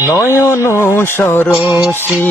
নয়ন সরসী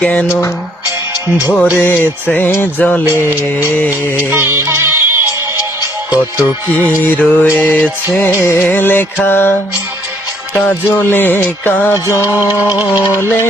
কেন ভরেছে জলে, কত কি রয়েছে লেখা কাজলে কাজলে।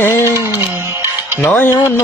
নয়ন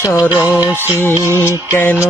সরসী কেন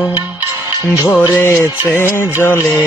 ভরেছে জলে,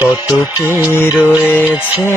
কত কি রয়েছে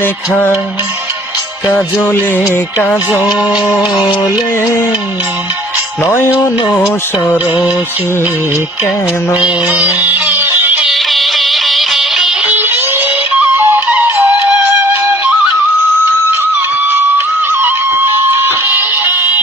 লেখা কাজলে কাজলে। নয়ন সরসী কেন।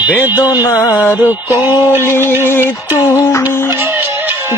বেদনার কলি তুমি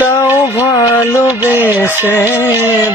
দাও ভালোবেসে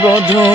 বধূ,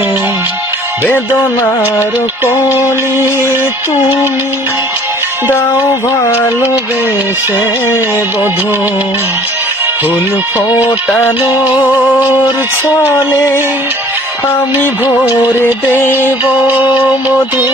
বেদনার কলি তুমি দাও ভালোবেসে বধূ। ফুল ফোটানোর ছলে আমি ভরে দেব মধু।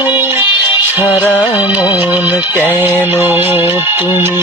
সারা মন কেন তুমি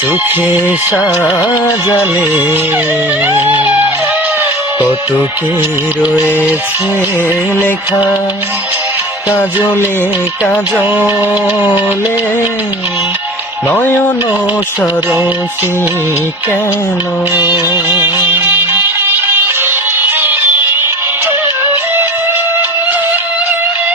চোখে সাজালে, কত কি রয়েছে লেখা কাজলে কাজলে। নয়ন সরসী কেন।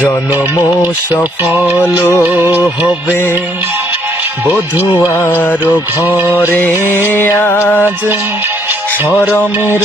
জনম সফল হবে বধূয়ার ঘরে আজ, শরমের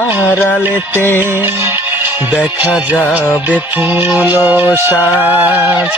আড়ালেতে দেখা যাবে ফুল সাজ।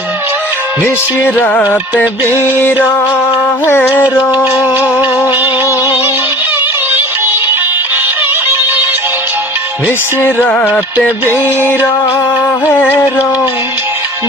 নিশিরাতে বিরহের নিশিরাতে বিরহের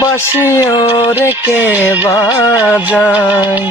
বাঁশিওরে কে বাজায়।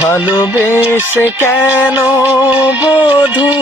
ভালোবেসে কেন বধূ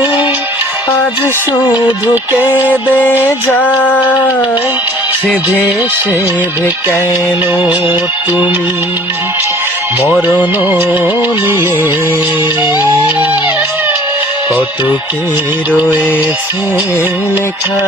আজ শুধু কেঁদে যায়। সেধে সেধে কেন তুমি মরণ নিলে, কত কি রয়েছে লেখা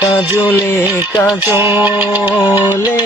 কাজলে কাজলে।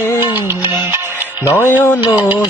নয়ন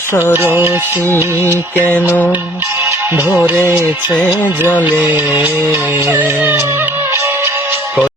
সরসী কেন ধরেছে জলে।